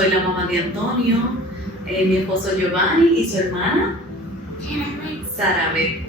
soy la mamá de Antonio, mi esposo Giovanni y su hermana Sarabeth.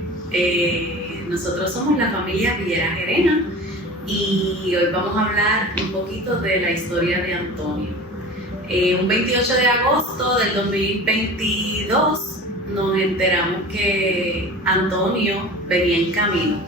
Nosotros somos la familia Villera Gerena y hoy vamos a hablar un poquito de la historia de Antonio. Un 28 de agosto del 2022 nos enteramos que Antonio venía en camino.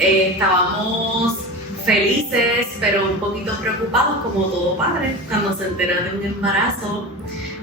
Estábamos felices, pero un poquito preocupados, como todo padre, cuando se entera de un embarazo.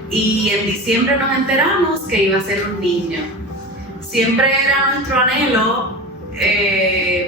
Y en diciembre nos enteramos que iba a ser un niño. Siempre era nuestro anhelo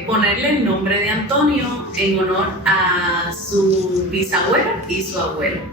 ponerle el nombre de Antonio en honor a su bisabuelo y su abuelo.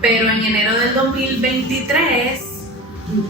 Pero en enero del 2023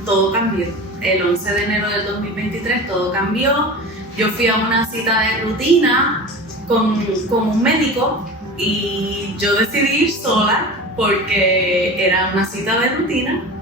todo cambió. El 11 de enero del 2023 todo cambió. Yo fui a una cita de rutina con un médico y yo decidí ir sola porque era una cita de rutina.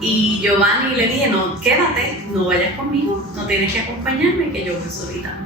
Y Giovanni le dije, no, quédate, no vayas conmigo, no tienes que acompañarme, que yo voy solita.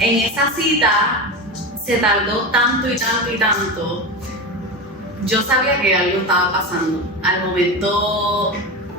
En esa cita se tardó tanto y tanto y tanto. Yo sabía que algo estaba pasando. Al momento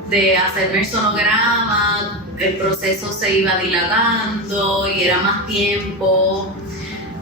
de hacerme el sonograma, el proceso se iba dilatando y era más tiempo.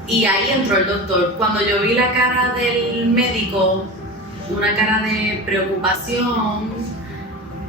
Y ahí entró el doctor. Cuando yo vi la cara del médico, una cara de preocupación,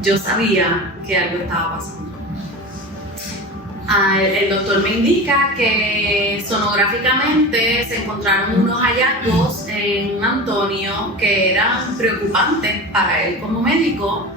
yo sabía que algo estaba pasando. El doctor me indica que sonográficamente se encontraron unos hallazgos en Antonio que eran preocupantes para él como médico.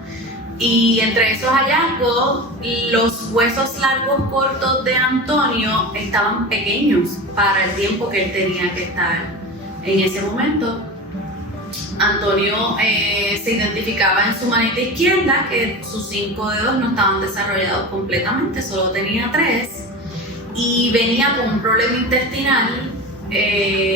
Y entre esos hallazgos, los huesos largos cortos de Antonio estaban pequeños para el tiempo que él tenía que estar en ese momento. Antonio se identificaba en su manita izquierda que sus 5 dedos no estaban desarrollados completamente, solo tenía 3, y venía con un problema intestinal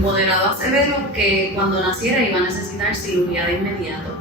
moderado a severo que cuando naciera iba a necesitar cirugía de inmediato.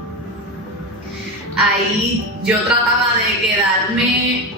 Ahí yo trataba de quedarme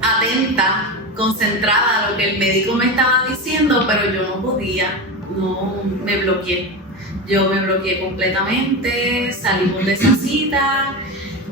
atenta, concentrada a lo que el médico me estaba diciendo, pero yo no podía, me bloqueé. Yo me bloqueé completamente, salimos de esa cita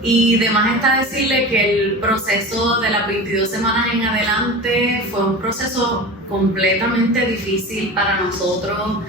y de más está decirle que el proceso de las 22 semanas en adelante fue un proceso completamente difícil para nosotros.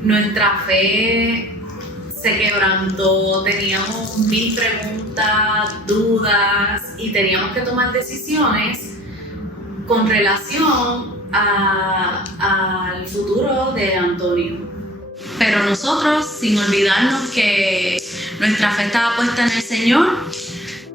Nuestra fe se quebrantó, teníamos 1000 preguntas, dudas y teníamos que tomar decisiones con relación al futuro de Antonio. Pero nosotros, sin olvidarnos que nuestra fe estaba puesta en el Señor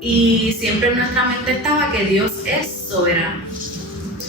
y siempre en nuestra mente estaba que Dios es soberano.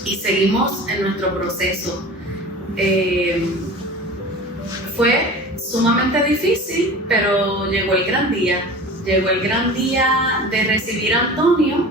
Y seguimos en nuestro proceso. Fue sumamente difícil, pero llegó el gran día. Llegó el gran día de recibir a Antonio,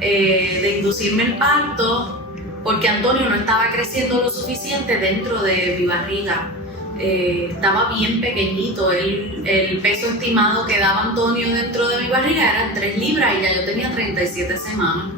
de inducirme el parto, porque Antonio no estaba creciendo lo suficiente dentro de mi barriga. Estaba bien pequeñito. El peso estimado que daba Antonio dentro de mi barriga eran 3 libras y ya yo tenía 37 semanas.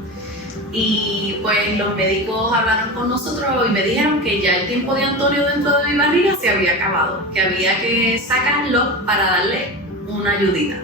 Y pues los médicos hablaron con nosotros y me dijeron que ya el tiempo de Antonio dentro de mi barriga se había acabado, que había que sacarlo para darle una ayudita.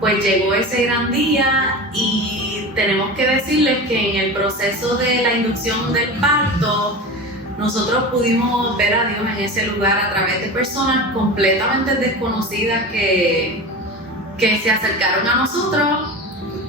Pues llegó ese gran día y tenemos que decirles que en el proceso de la inducción del parto nosotros pudimos ver a Dios en ese lugar a través de personas completamente desconocidas que se acercaron a nosotros.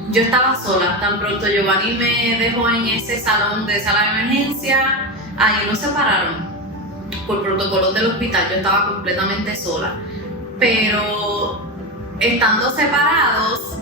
Yo estaba sola, tan pronto Giovanni me dejó en ese salón de sala de emergencia, ahí nos separaron por protocolos del hospital, yo estaba completamente sola. Pero estando separados,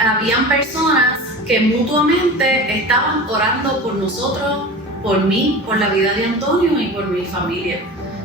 habían personas que mutuamente estaban orando por nosotros, por mí, por la vida de Antonio y por mi familia,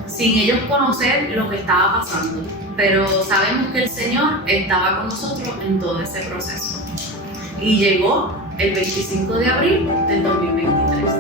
sin ellos conocer lo que estaba pasando. Pero sabemos que el Señor estaba con nosotros en todo ese proceso. Y llegó el 25 de abril del 2023.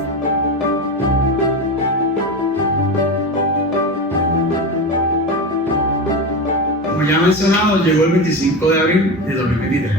Como ya mencionado, llegó el 25 de abril de 2023.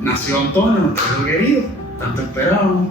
Nació Antonio, nuestro hijo querido, tanto esperábamos,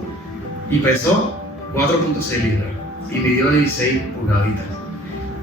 y pesó 4.6 libras y midió 16 pulgaditas.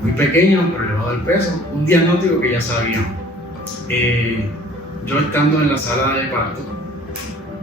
muy pequeño, pero elevado del peso, un diagnóstico que ya sabíamos. Yo estando en la sala de parto,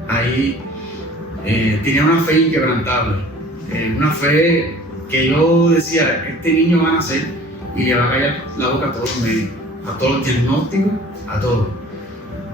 ahí tenía una fe inquebrantable, una fe que yo decía, este niño va a nacer y le va a callar la boca a todos los médicos, a todos los diagnósticos, a todos.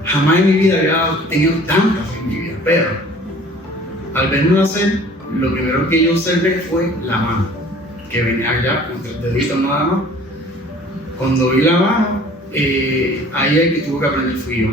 Jamás en mi vida había tenido tanta fe en mi vida, pero al verlo nacer, lo primero que yo observé fue la mano, que venía allá con 3 deditos nada más. Cuando vi la mano, ahí el que tuvo que aprender fui yo.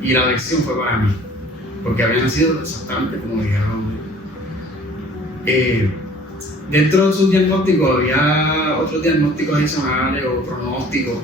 Y la lección fue para mí, porque había nacido exactamente como dijeron. Dentro de sus diagnósticos había otros diagnósticos adicionales o pronósticos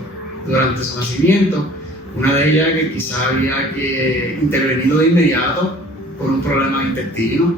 durante su nacimiento. Una de ellas que quizás había que intervenido de inmediato por un problema de intestino.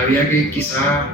Había que quizás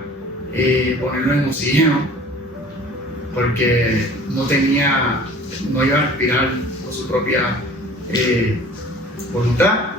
ponerlo en oxígeno porque no iba a respirar por su propia voluntad,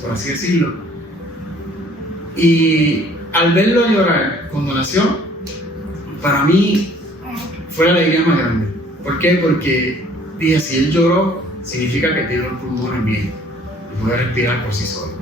por así decirlo. Y al verlo llorar cuando nació, para mí fue la alegría más grande. ¿Por qué? Porque dije, si él lloró, significa que tiene los pulmones bien y puede respirar por sí solo.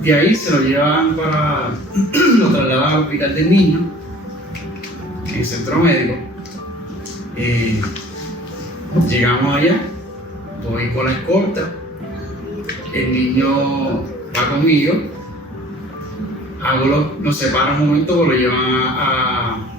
De ahí se lo llevan lo trasladan al hospital del niño, en el centro médico. Llegamos allá, voy con la escolta, el niño va conmigo, nos separan un momento, lo llevan a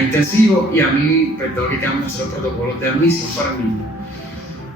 intensivo y a mí tengo que quedarme a hacer los protocolos de admisión para el niño.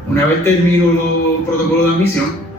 Una vez termino los protocolos de admisión,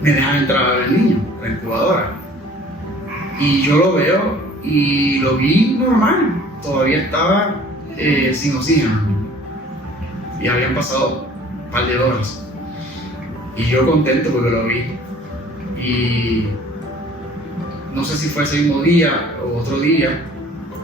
me dejan entrar a ver al niño, la incubadora. Y yo lo veo y lo vi normal, todavía estaba sin oxígeno. Y habían pasado un par de horas. Y yo contento porque lo vi. Y no sé si fue ese mismo día o otro día,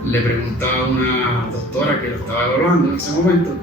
le preguntaba a una doctora que lo estaba evaluando en ese momento,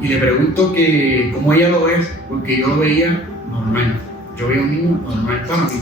y le pregunto que cómo ella lo ve, porque yo lo veía normal. Yo veía un niño normal para mí,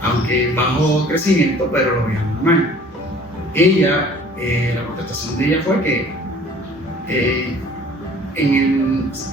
aunque bajo crecimiento, pero lo veía normal. Ella, la contestación de ella fue que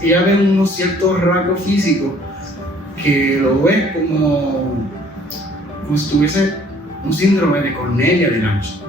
ella ve unos ciertos rasgos físicos que lo ve como si tuviese un síndrome de Cornelia de Lange.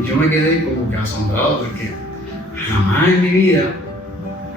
Y yo me quedé como que asombrado porque jamás en mi vida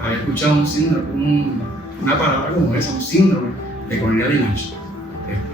había escuchado un síndrome, una palabra como esa, un síndrome de Cornelia de Lange.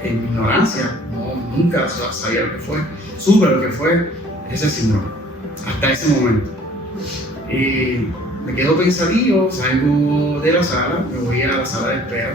En mi ignorancia, nunca sabía lo que fue, supe lo que fue ese síndrome, hasta ese momento. Me quedo pensativo, salgo de la sala, me voy a la sala de espera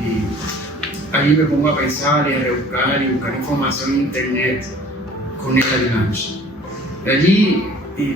y allí me pongo a pensar y a rebuscar y buscar información en internet con Cornelia de Lange. De allí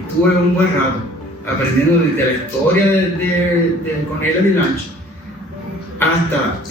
tuve un buen rato aprendiendo desde la historia de Cornelia de Lange hasta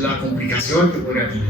las complicaciones que podría tener,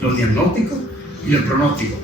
los diagnósticos y los pronósticos.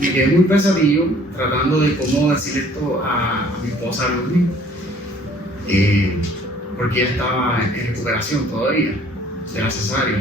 Me quedé muy pensatillo tratando de cómo decir esto a mi esposa Ludwig, porque ella estaba en recuperación todavía de la cesárea.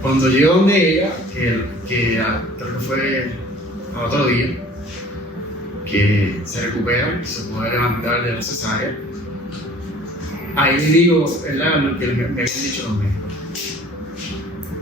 Cuando llego donde ella, que creo que fue al otro día, que se recupera y se puede levantar de la cesárea, ahí le digo, ¿verdad?, lo que me habían dicho los médicos.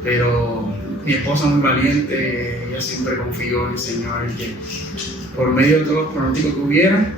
Pero mi esposa muy valiente, ella siempre confió en el Señor, que por medio de todos los pronósticos que hubiera,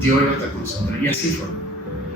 Dios iba a estar con nosotros. Y así fue.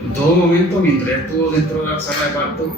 En todo momento, mientras ella estuvo dentro de la sala de parto,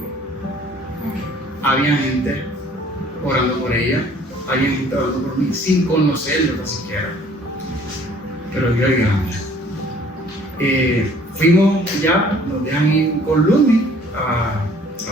había gente orando por ella, había gente orando por mí, sin conocerlo ni siquiera. Pero Dios es grande. Fuimos ya, nos dejan ir con Ludwig a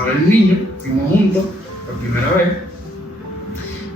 ver el niño, fuimos juntos por primera vez.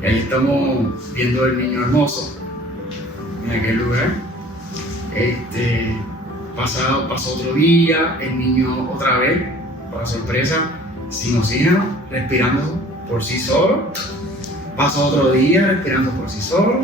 Y ahí estamos viendo el niño hermoso en aquel lugar. Pasó otro día, el niño otra vez, para sorpresa, sin oxígeno, respirando por sí solo. Pasó otro día, respirando por sí solo.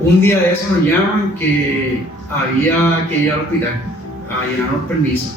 Un día de eso nos llaman que había que ir al hospital a llenar los permisos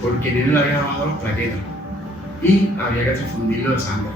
porque Nene le había bajado las plaquetas y había que transfundirlo de sangre.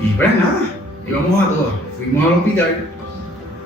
Y pues nada, íbamos a todas. Fuimos al hospital,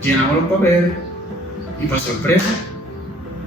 llenamos los papeles y para sorpresa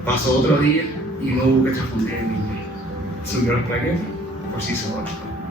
pasó otro día y no hubo que transfundir el niño. Subió las plaquetas por sí sola.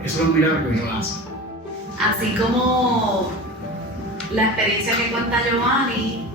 Eso es un milagro que Dios hace. Así como la experiencia que cuenta Giovanni,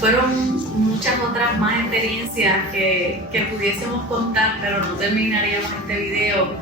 fueron muchas otras más experiencias que pudiésemos contar, pero no terminaríamos este video.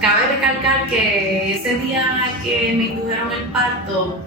Cabe recalcar que ese día que me indujeron el parto,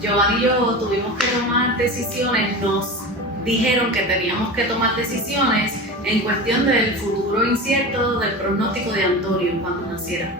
Giovanni y yo tuvimos que tomar decisiones, nos dijeron que teníamos que tomar decisiones en cuestión del futuro incierto del pronóstico de Antonio cuando naciera.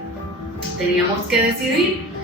Teníamos que decidir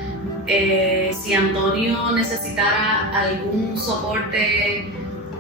si Antonio necesitara algún soporte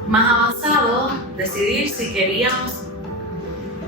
más avanzado, decidir si queríamos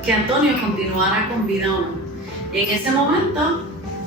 que Antonio continuara con vida o no. Y en ese momento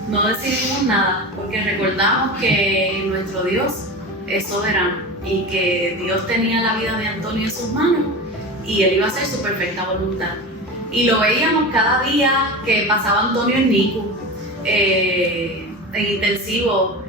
no decidimos nada, porque recordamos que nuestro Dios es soberano y que Dios tenía la vida de Antonio en sus manos y Él iba a hacer su perfecta voluntad. Y lo veíamos cada día que pasaba Antonio en NICU, en intensivo.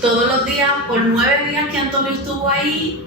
Todos los días, por 9 días que Antonio estuvo ahí,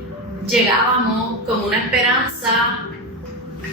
llegábamos con una esperanza,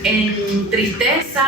en tristeza,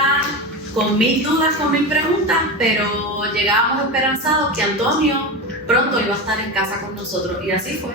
con 1000 dudas, con 1000 preguntas, pero llegábamos esperanzados que Antonio pronto iba a estar en casa con nosotros, y así fue.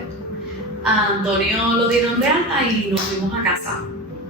A Antonio lo dieron de alta y nos fuimos a casa,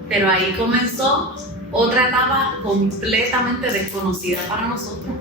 pero ahí comenzó otra etapa completamente desconocida para nosotros.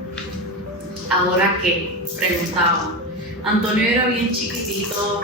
Ahora que preguntábamos, Antonio era bien chiquitito,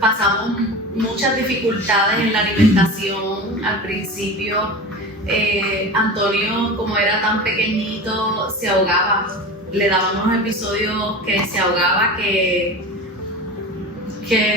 pasamos muchas dificultades en la alimentación al principio. Antonio, como era tan pequeñito, se ahogaba. Le daban unos episodios que se ahogaba que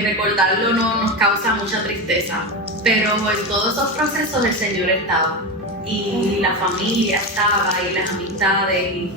recordarlo no nos causa mucha tristeza. Pero en todos esos procesos el Señor estaba, y la familia estaba, y las amistades,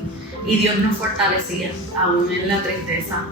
y Dios nos fortalecía, aún en la tristeza.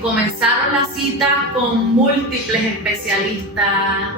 Comenzaron las citas con múltiples especialistas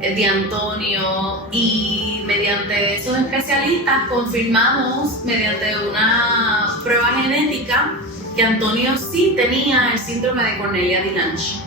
de Antonio, y mediante esos especialistas confirmamos mediante una prueba genética que Antonio sí tenía el síndrome de Cornelia-de-Lange.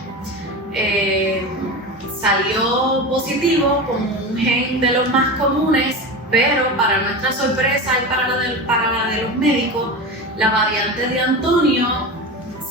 Salió positivo con un gen de los más comunes, pero para nuestra sorpresa y para la de los médicos, la variante de Antonio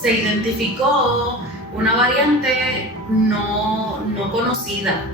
se identificó una variante no conocida,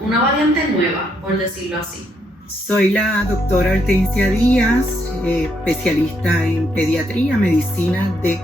una variante nueva, por decirlo así. Soy la doctora Hortensia Díaz, especialista en pediatría, medicina de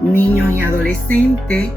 niños y adolescentes.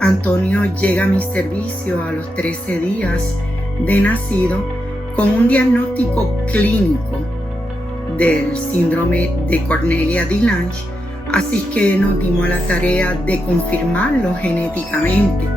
Antonio llega a mi servicio a los 13 días de nacido con un diagnóstico clínico del síndrome de Cornelia-de-Lange, así que nos dimos a la tarea de confirmarlo genéticamente,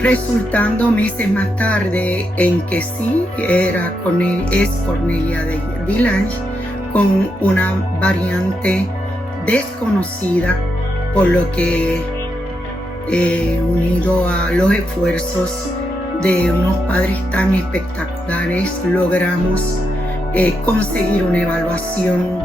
resultando meses más tarde en que sí es Cornelia-de-Lange con una variante desconocida, por lo que unido a los esfuerzos de unos padres tan espectaculares, logramos conseguir una evaluación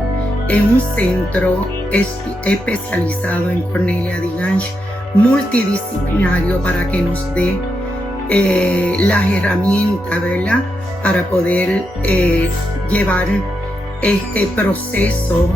en un centro especializado en Cornelia-de-Lange multidisciplinario para que nos dé las herramientas, ¿verdad?, para poder llevar este proceso,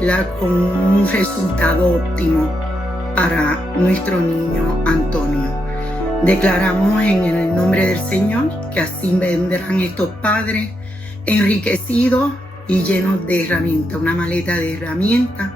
¿verdad?, con un resultado óptimo para nuestro niño Antonio. Declaramos en el nombre del Señor que así vendrán estos padres enriquecidos y llenos de herramientas, una maleta de herramientas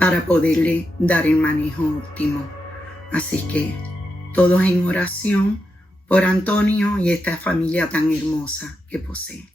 para poderle dar el manejo óptimo. Así que todos en oración por Antonio y esta familia tan hermosa que posee.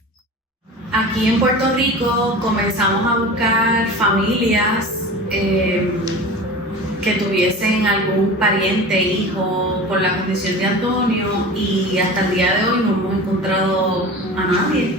Aquí en Puerto Rico comenzamos a buscar familias que tuviesen algún pariente, hijo con la condición de Antonio, y hasta el día de hoy no hemos encontrado a nadie.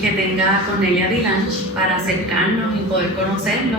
que tenga Cornelia Dilanch para acercarnos y poder conocerlo.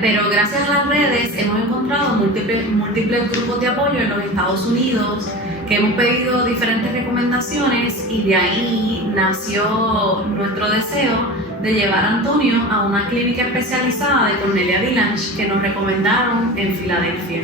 Pero gracias a las redes hemos encontrado múltiples grupos de apoyo en los Estados Unidos, que hemos pedido diferentes recomendaciones, y de ahí nació nuestro deseo de llevar a Antonio a una clínica especializada de Cornelia Dilanch que nos recomendaron en Filadelfia.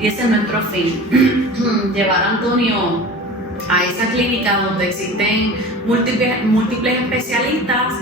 Y ese es nuestro fin, llevar a Antonio a esa clínica donde existen múltiples especialistas,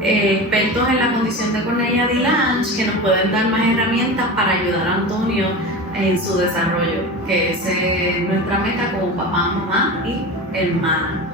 expertos en la condición de Cornelia Dilanch, que nos pueden dar más herramientas para ayudar a Antonio en su desarrollo, que esa es nuestra meta como papá, mamá y hermana.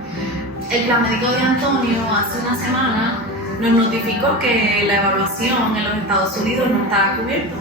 El plan médico de Antonio hace una semana nos notificó que la evaluación en los Estados Unidos no estaba cubierta,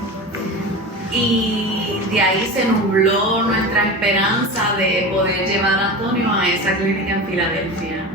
y de ahí se nubló nuestra esperanza de poder llevar a Antonio a esa clínica en Filadelfia.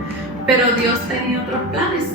Pero Dios tenía otros planes.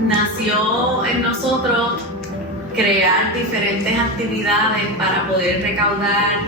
Nació en nosotros crear diferentes actividades para poder recaudar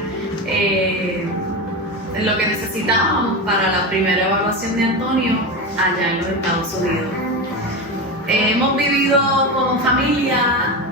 lo que necesitábamos para la primera evaluación de Antonio allá en los Estados Unidos. Hemos vivido como familia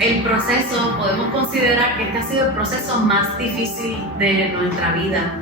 el proceso, podemos considerar que este ha sido el proceso más difícil de nuestra vida,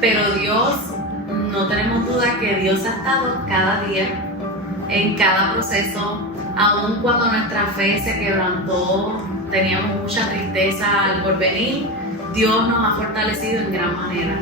pero Dios, no tenemos duda que Dios ha estado cada día, en cada proceso, aun cuando nuestra fe se quebrantó, teníamos mucha tristeza al porvenir, Dios nos ha fortalecido en gran manera.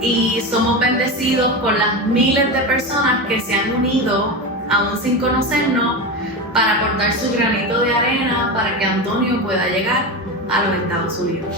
Y somos bendecidos por las miles de personas que se han unido, aún sin conocernos, para aportar su granito de arena para que Antonio pueda llegar a los Estados Unidos.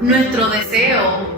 Nuestro deseo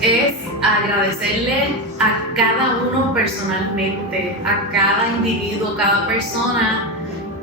es agradecerle a cada uno personalmente, a cada individuo, cada persona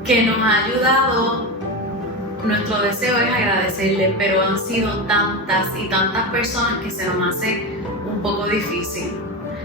que nos ha ayudado. Nuestro deseo es agradecerle, pero han sido tantas y tantas personas que se nos hace un poco difícil.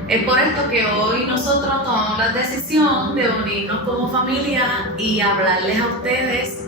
Es por esto que hoy nosotros tomamos la decisión de unirnos como familia y hablarles a ustedes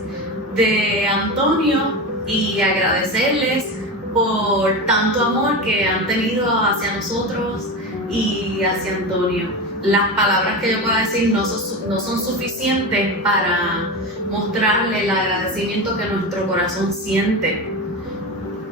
de Antonio y agradecerles por tanto amor que han tenido hacia nosotros y hacia Antonio. Las palabras que yo pueda decir no son suficientes para mostrarle el agradecimiento que nuestro corazón siente.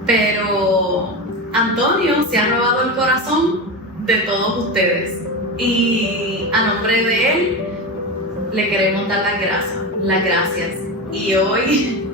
Pero Antonio se ha robado el corazón de todos ustedes, y a nombre de él le queremos dar las gracias. Y hoy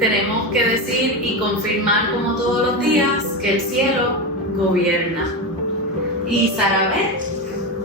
tenemos que decir y confirmar, como todos los días, que el cielo gobierna. Y Sarabeth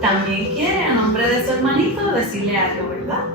también quiere, a nombre de su hermanito, decirle algo, ¿verdad?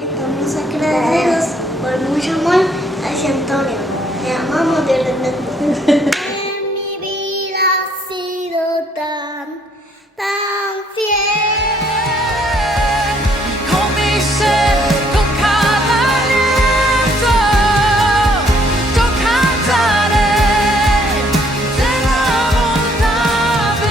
Estamos agradecidos por mucho amor hacia Antonio.